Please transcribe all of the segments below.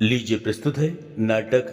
लीजिए प्रस्तुत है नाटक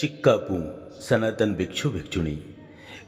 चिक्कापू सनातन भिक्षु भिक्षुणी।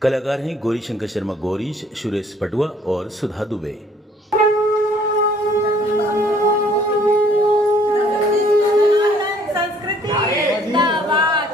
कलाकार हैं गौरी शंकर शर्मा गौरीश, सुरेश पटुआ और सुधा दुबे।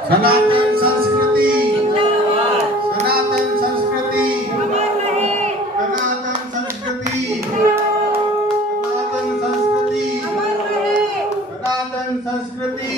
सनातन संस्कृति, सनातन संस्कृति, सनातन संस्कृति, सनातन संस्कृति, सनातन संस्कृति।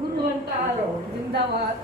गुरु घंटाल जिंदाबाद।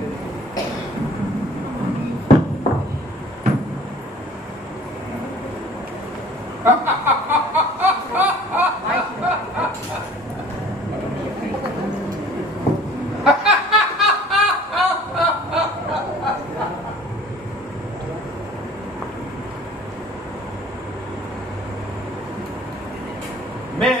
मैं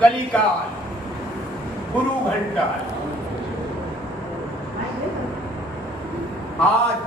कलिकाल गुरु घंटाल आज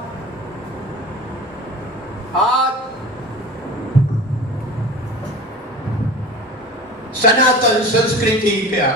सनातन संस्कृति का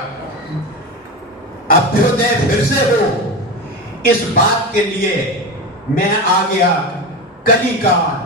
अभ्युदय फिर से हो, इस बात के लिए मैं आ गया। कलिकाल,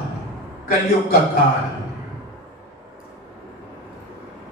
कलयुग का काल,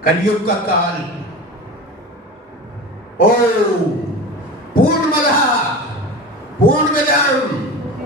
कलयुग का काल। ओ पूर्णमदः पूर्णमिदं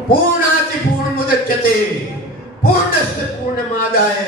पूर्णाति पूर्णमुदच्यते पूर्णस्य पूर्णमादाय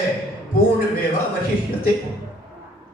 पूर्णमेवावशिष्यते।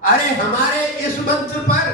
अरे हमारे इस मंत्र पर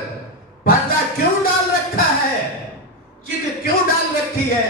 पर्दा क्यों डाल रखा है, चिक क्यों डाल रखी है?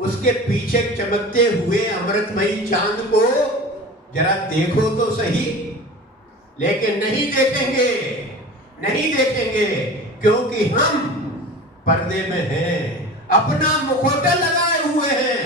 उसके पीछे चमकते हुए अमृतमयी चांद को जरा देखो तो सही। लेकिन नहीं देखेंगे, नहीं देखेंगे, क्योंकि हम पर्दे में हैं, अपना मुखौटा लगाए हुए हैं।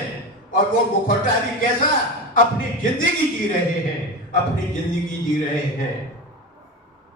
और वो मुखौटा भी कैसा? अपनी जिंदगी जी रहे हैं, अपनी जिंदगी जी रहे हैं।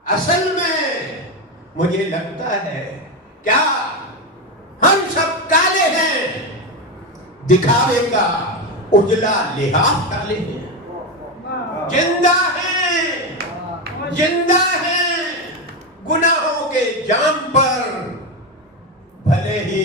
असल में मुझे लगता है क्या हम सब काले हैं, दिखावे का उजला लिहाफ डाले हैं। जिंदा हैं, जिंदा हैं गुनाहों के जाम पर, भले ही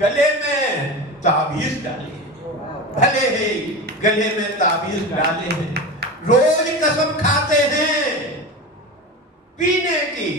गले में ताबीज डाले, भले ही गले में ताबीज डाले हैं। रोज कसम खाते हैं पीने की,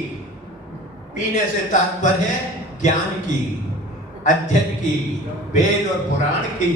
पीने से तात्पर्य है ज्ञान की, अध्ययन की, वेद और पुराण की,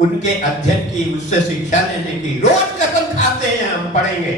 उनके अध्ययन की, उससे शिक्षा लेने की। रोज कसम खाते हैं हम पढ़ेंगे,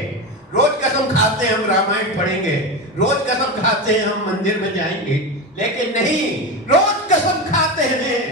रोज कसम खाते हैं हम रामायण पढ़ेंगे, रोज कसम खाते हैं हम मंदिर में जाएंगे। लेकिन नहीं, रोज कसम खाते हैं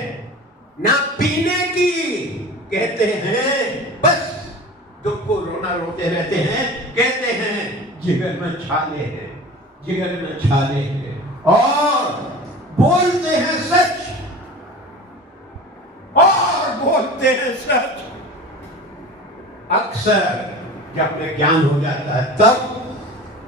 ना पीने की, कहते हैं बस दुख को रोना रोते रहते हैं, कहते हैं जिगर में छाले हैं, जिगर में छाले हैं, और बोलते हैं सच, और बोलते हैं सच। अक्सर जब में ज्ञान हो जाता है तब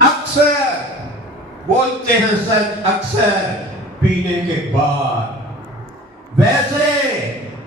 अक्सर बोलते हैं सच, अक्सर पीने के बाद। वैसे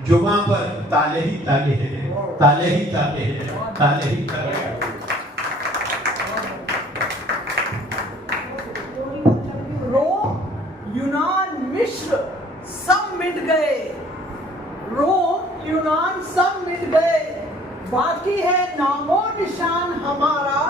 जुबां पर ताले ही ताले हैं, ताले ही ताले हैं, ताले ही ताले हैं। रोम, यूनान, मिस्र सब मिट गए। रोम, यूनान सब मिट गए। बाकी है नामो निशान हमारा।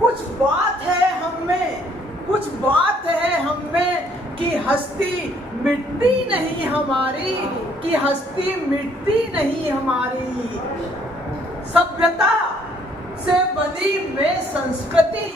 कुछ बात है हम में, कुछ बात है हम में कि हस्ती मिटती नहीं हमारी, कि हस्ती मिटती नहीं हमारी। सभ्यता से बंधी में संस्कृति,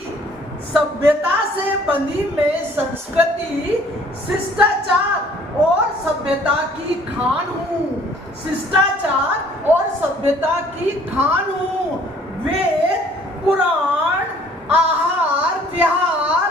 सभ्यता से बंधी में संस्कृति, शिष्टाचार और सभ्यता की खान हूँ, शिष्टाचार और सभ्यता की खान हूँ। वेद, पुराण, आहार, विहार,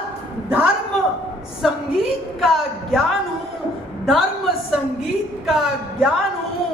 धर्म संगीत का ज्ञान हूँ।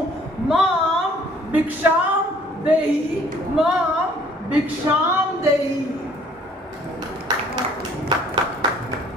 माम भिक्षाम देहि, माम भिक्षाम देहि।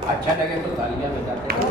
अच्छा लगे तो तालियां बजाते हैं।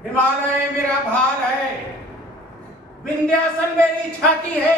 हिमालय मेरा भाल है, विंध्याचल मेरी छाती है,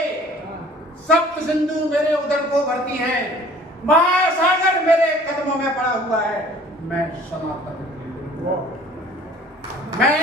सप्त सिंधु मेरे उदर को भरती हैं, महासागर मेरे कदमों में पड़ा हुआ है। मैं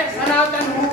सनातन हूँ।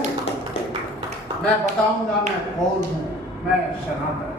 मैं बताऊंगा मैं कौन हूँ। मैं सनातन।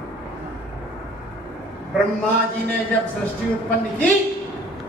ब्रह्मा जी ने जब सृष्टि उत्पन्न की,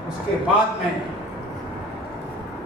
उसके बाद में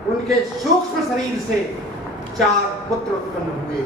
उनके सूक्ष्म शरीर से 4 पुत्र उत्पन्न हुए।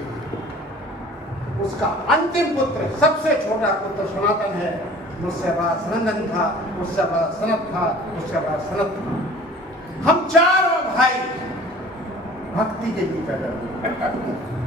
उसका अंतिम पुत्र, सबसे छोटा पुत्र सनातन है। मुझसे बड़ा सनंदन था, मुझसे बड़ा सनत था, मुझसे बड़ा सनत था। हम चारों भाई भक्ति के लिए पैदा हुए।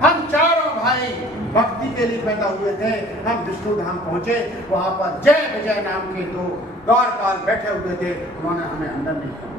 हम चारों भाई भक्ति के लिए पैदा हुए थे। हम विष्णु धाम पहुंचे, वहां पर जय विजय नाम के 2 द्वारपाल बैठे हुए थे। उन्होंने हमें अंदर नहीं किया।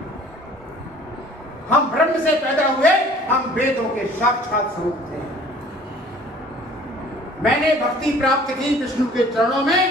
हम ब्रह्म से पैदा हुए, हम वेदों के साक्षात स्वरूप थे। मैंने भक्ति प्राप्त की विष्णु के चरणों में।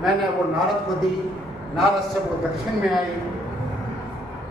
मैंने वो नारद को दी, नारद से वो दक्षिण में आई।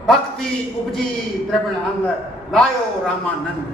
भक्ति उपजी द्रविण अंग लायो रामानंद।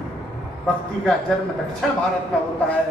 भक्ति का जन्म दक्षिण भारत में होता है।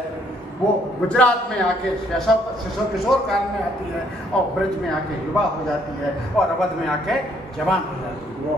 वो गुजरात में आके शिशु किशोर काल में आती है और ब्रज में आके युवा हो जाती है और अवध में आके जवान हो जाती है।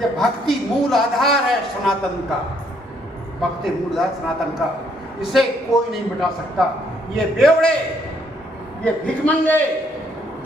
ये भक्ति मूल आधार है सनातन का। भक्ति मूल आधार सनातन का, इसे कोई नहीं मिटा सकता। ये बेवड़े, ये भिखमंगे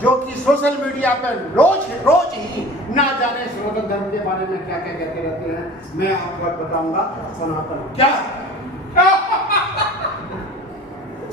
जो कि सोशल मीडिया पर रोज ही ना जाने सनातन धर्म के बारे में क्या क्या कहते रहते हैं। मैं आपको बताऊंगा सनातन क्या है।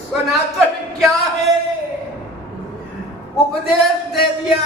सनातन क्या है? उपदेश दे दिया।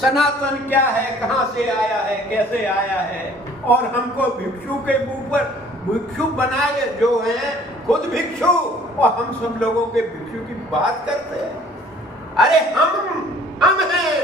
सनातन क्या है, कहां से आया है, कैसे आया है, और हमको भिक्षु के मुंह पर भिक्षु बनाए जो है खुद भिक्षु, और हम सब लोगों के भिक्षु की बात करते हैं। अरे हम हैं।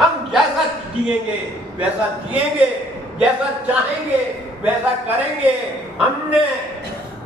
हम जैसा जिएंगे वैसा जिएंगे, जैसा चाहेंगे वैसा करेंगे। हमने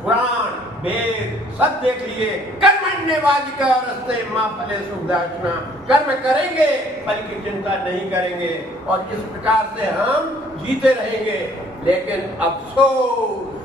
पुराण वेद सब देख लिए। कर्मण्येवाधिकार रस्ते मां फले सुखदायिना। कर्म करेंगे, फल की चिंता नहीं करेंगे, और इस प्रकार से हम जीते रहेंगे। लेकिन अफसोस,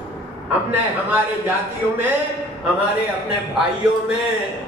हमने हमारे जातियों में, हमारे अपने भाइयों में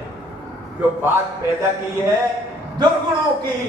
जो बात पैदा की है दुर्गुणों की,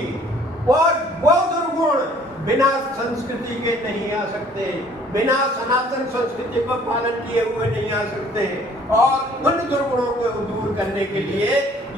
और वो दुर्गुण बिना संस्कृति के नहीं आ सकते, बिना सनातन संस्कृति को पालन किए हुए नहीं आ सकते। और उन दुर्गुणों को दूर करने के लिए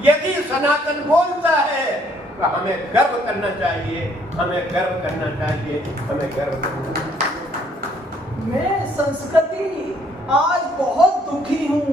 यदि सनातन बोलता है तो हमें गर्व करना चाहिए, हमें गर्व करना चाहिए, हमें गर्व करना चाहिए। मैं संस्कृति आज बहुत दुखी हूँ।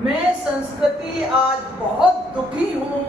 मैं संस्कृति आज बहुत दुखी हूँ।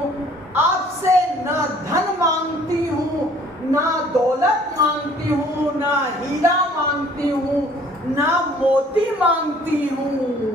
आपसे ना धन मांगती हूँ, ना दौलत मांगती हूँ, ना हीरा मांगती हूँ, ना मोती मांगती हूँ।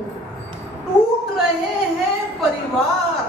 टूट रहे हैं परिवार,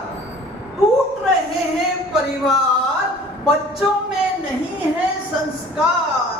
टूट रहे हैं परिवार, बच्चों में नहीं है संस्कार।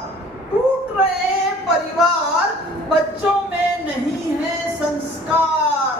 टूट रहे हैं परिवार, बच्चों में नहीं है संस्कार।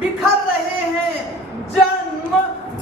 बिखर रहे हैं जन्म,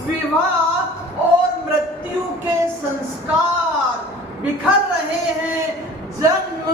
विवाह और मृत्यु के संस्कार। बिखर रहे हैं जन्म,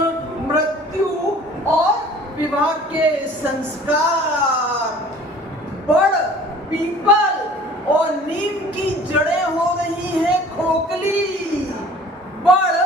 मृत्यु और विवाह के संस्कार। बड़, पीपल और नीम की जड़ें हो रही हैं खोखली। बड़,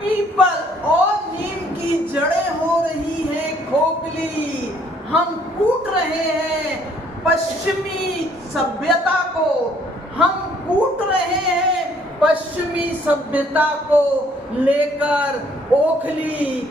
पीपल और नीम की जड़ें हो रही हैं खोखली। हम कूट रहे हैं पश्चिमी सभ्यता को, हम कूट रहे हैं पश्चिमी सभ्यता को लेकर ओखली।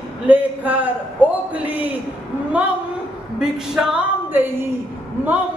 मम भिक्षाम देहि, मम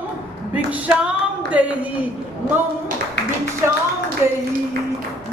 भिक्षाम देहि, मम भिक्षाम देहि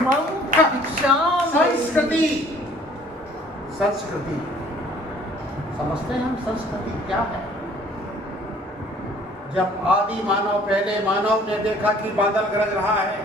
मम भिक्षाम संस्कृति, संस्कृति समझते हैं हम संस्कृति क्या है? जब आदि मानव, पहले मानव ने देखा कि बादल गरज रहा है,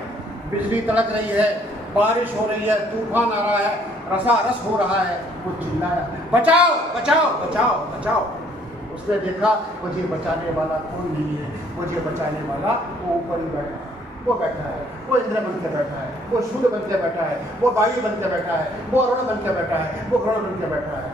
बिजली तड़क रही है, बारिश हो रही है, तूफान आ रहा है, रसारस हो रहा है, वो चिल्लाया बचाओ बचाओ बचाओ बचाओ। उसने देखा मुझे बचाने वाला कोई नहीं है, मुझे बचाने वाला वो ऊपर ही बैठा है, वो बैठा है, वो इंद्र बन के बैठा है, वो सूर्य बन के बैठा है, वो वायु बन के बैठा है, वो अरुण बन के बैठा है, वो गरुड़ बन के बैठा है।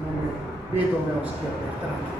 मैंने वेदों में उसकी अभ्यर्थना की,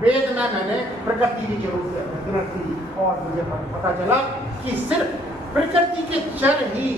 वेद में मैंने प्रकृति की जरूरत अभ्यर्थना की, और मुझे पता चला कि सिर्फ प्रकृति के चर ही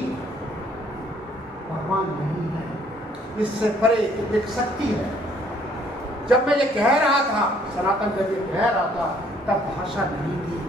भगवान नहीं है, इससे परे एक शक्ति है। जब मैं ये कह रहा था, सनातन जब ये कह रहा था, तब भाषा नहीं थी,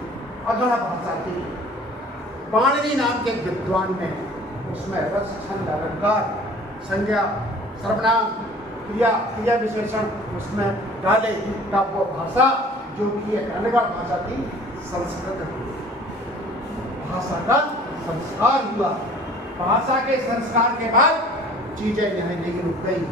अगला भाषा थी। पाणिनि नाम के विद्वान ने उसमें रस, छंद, अलंकार, संज्ञा, सर्वनाम, क्रिया, क्रिया विशेषण उसमें डाले, तब वो भाषा जो कि एक अनगढ़ भाषा थी, संस्कृत भाषा का संस्कार हुआ। भाषा के संस्कार के बाद चीजें यहीं नहीं रुक गई।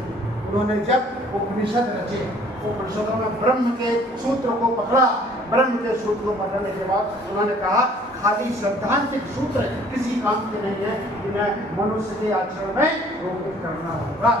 उन्होंने जब उपनिषद रचे, उपनिषदों में ब्रह्म के सूत्र को पकड़ा, ब्रह्म के सूत्र को पकड़ने के बाद उन्होंने कहा खाली सैद्धांतिक सूत्र किसी काम के नहीं है, इन्हें मनुष्य के आचरण में रोपित करना होगा।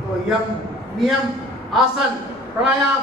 तो यम, नियम, आसन, प्राणायाम,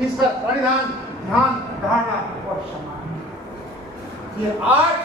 ईश्वर प्रणिधान, ध्यान, धारणा और समाधि, ये 8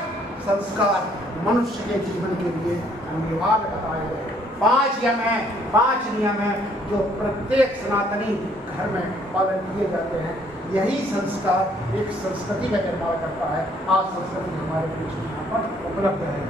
संस्कार मनुष्य के जीवन के लिए अनिवार्य बताए गए। 5 यम है, 5 नियम है जो प्रत्येक सनातनी घर में पालन किए जाते हैं। यही संस्कार एक संस्कृति का निर्माण करता है। आज संस्कृति हमारे बीच में यहाँ पर उपलब्ध है।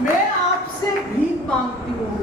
मैं आपसे भीख मांगती हूँ,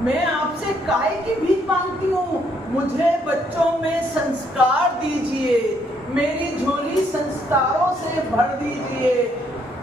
मैं आपसे काय की भीख मांगती हूँ, मुझे बच्चों में संस्कार दीजिए, मेरी झोली संस्कारों से भर दीजिए।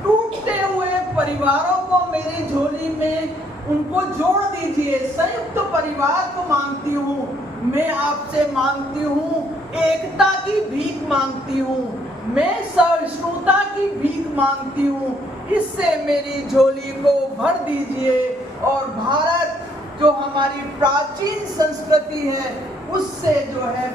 टूटते हुए परिवारों को मेरी झोली में उनको जोड़ दीजिए। संयुक्त परिवार को मांगती हूँ, मैं आपसे मांगती हूँ, एकता की भीख मांगती हूँ, मैं सहिष्णुता की भीख मांगती हूँ। इससे मेरी झोली को भर दीजिए और भारत जो हमारी प्राचीन संस्कृति है उससे जो है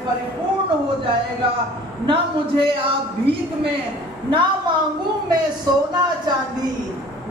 परिपूर्ण हो जाएगा। ना मुझे आप भीख में, ना मांगू मैं सोना चांदी,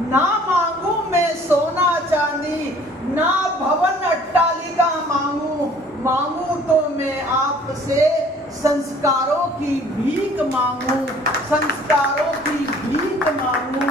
ना मांगू मैं सोना चांदी, ना भवन अट्टालिका मांगू, मांगू तो मैं आपसे संस्कारों की भीख मांगू, संस्कारों की भीख मांगू।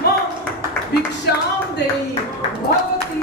मम भिक्षाम देहि भवती,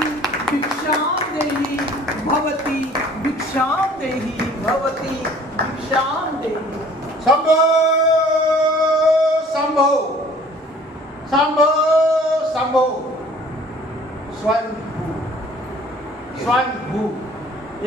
भिक्षाम देहि भवती, भिक्षाम देहि भवती, भिक्षाम देहि। शंभो शंभो शंभो शंभो। स्वयं भू, स्वयं भू,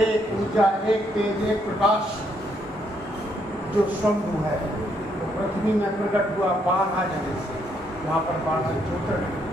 एक ऊर्जा, एक तेज, एक प्रकाश जो शंभु है, वो पृथ्वी में प्रकट हुआ 12 जगह से। वहाँ पर 12 ज्योतिर्लिंग है।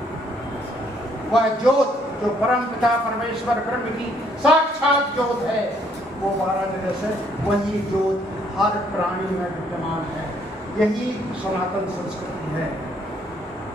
वह ज्योत जो परम पिता परमेश्वर ब्रह्म की साक्षात ज्योत है, वो 12 जगह से वही ज्योत हर प्राणी में विद्यमान है। यही सनातन संस्कृति है।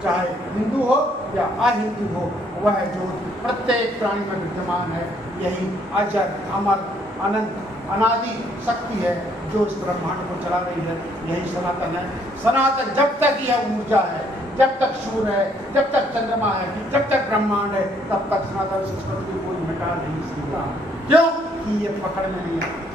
चाहे हिंदू हो या अहिंदू हो, वह ज्योत प्रत्येक प्राणी में विद्यमान है। यही अजर, अमर, अनंत, अनादि शक्ति है जो इस ब्रह्मांड को चला रही है। यही सनातन है। सनातन जब तक यह ऊर्जा है, जब तक सूर्य है, जब तक चंद्रमा है, जब तक ब्रह्मांड है, तब तक सनातन संस्कृति कोई मिटा नहीं सकता। क्यों? कि ये पकड़ में नहीं है।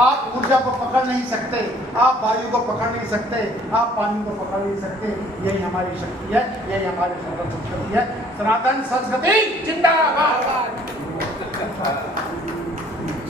आप ऊर्जा को पकड़ नहीं सकते, आप वायु को पकड़ नहीं सकते, आप पानी को पकड़ नहीं सकते। यही हमारी शक्ति है, यही हमारी सनातन संस्कृति है। सनातन संस्कृति जिंदाबाद।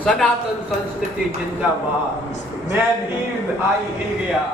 सनातन संस्कृति जिंदाबाद। मैं भी भाई हिल गया,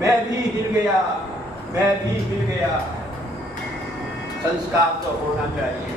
मैं भी हिल गया, मैं भी हिल गया। संस्कार तो होना चाहिए।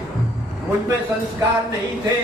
मुझ में संस्कार नहीं थे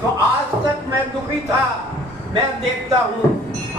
तो आज तक मैं दुखी था। मैं देखता हूँ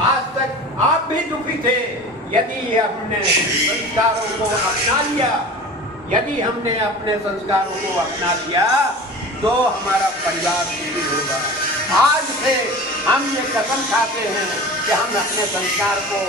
आज तक आप भी दुखी थे। यदि हमने संस्कारों को अपना लिया, यदि हमने अपने संस्कारों को अपना लिया तो हमारा परिवार सुखी होगा। आज से हम ये कसम खाते हैं कि हम अपने संस्कार को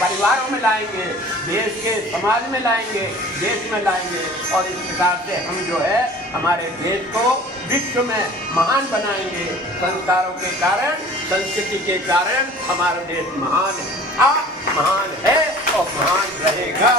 परिवारों में लाएंगे, देश के समाज में लाएंगे, देश में लाएंगे और इस प्रकार से हम जो है हमारे देश को विश्व में महान बनाएंगे। संस्कारों के कारण, संस्कृति के कारण हमारा देश महान था, महान है और महान रहेगा।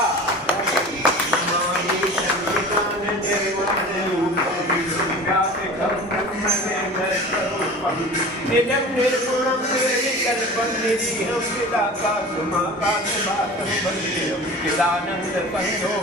निजं निर्गुणं निर्विकल्पं निरीहं चिदाकाशमाकाशवासं वन्देहं चिदानन्दसंयो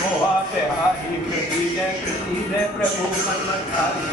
मोहापहारि प्रसीद प्रभु मन्मथारि।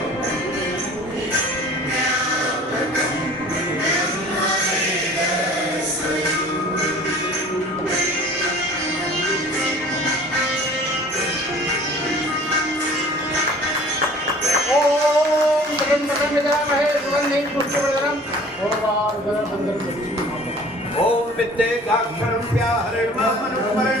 ओम विद्येकाक्षरं व्याहरणमामनुस्मरण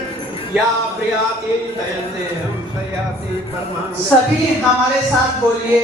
या प्रियाति दयन्ते हम सयाति परमाणु। सभी हमारे साथ बोलिए,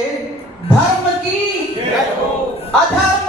धर्म की जय हो, अधर्म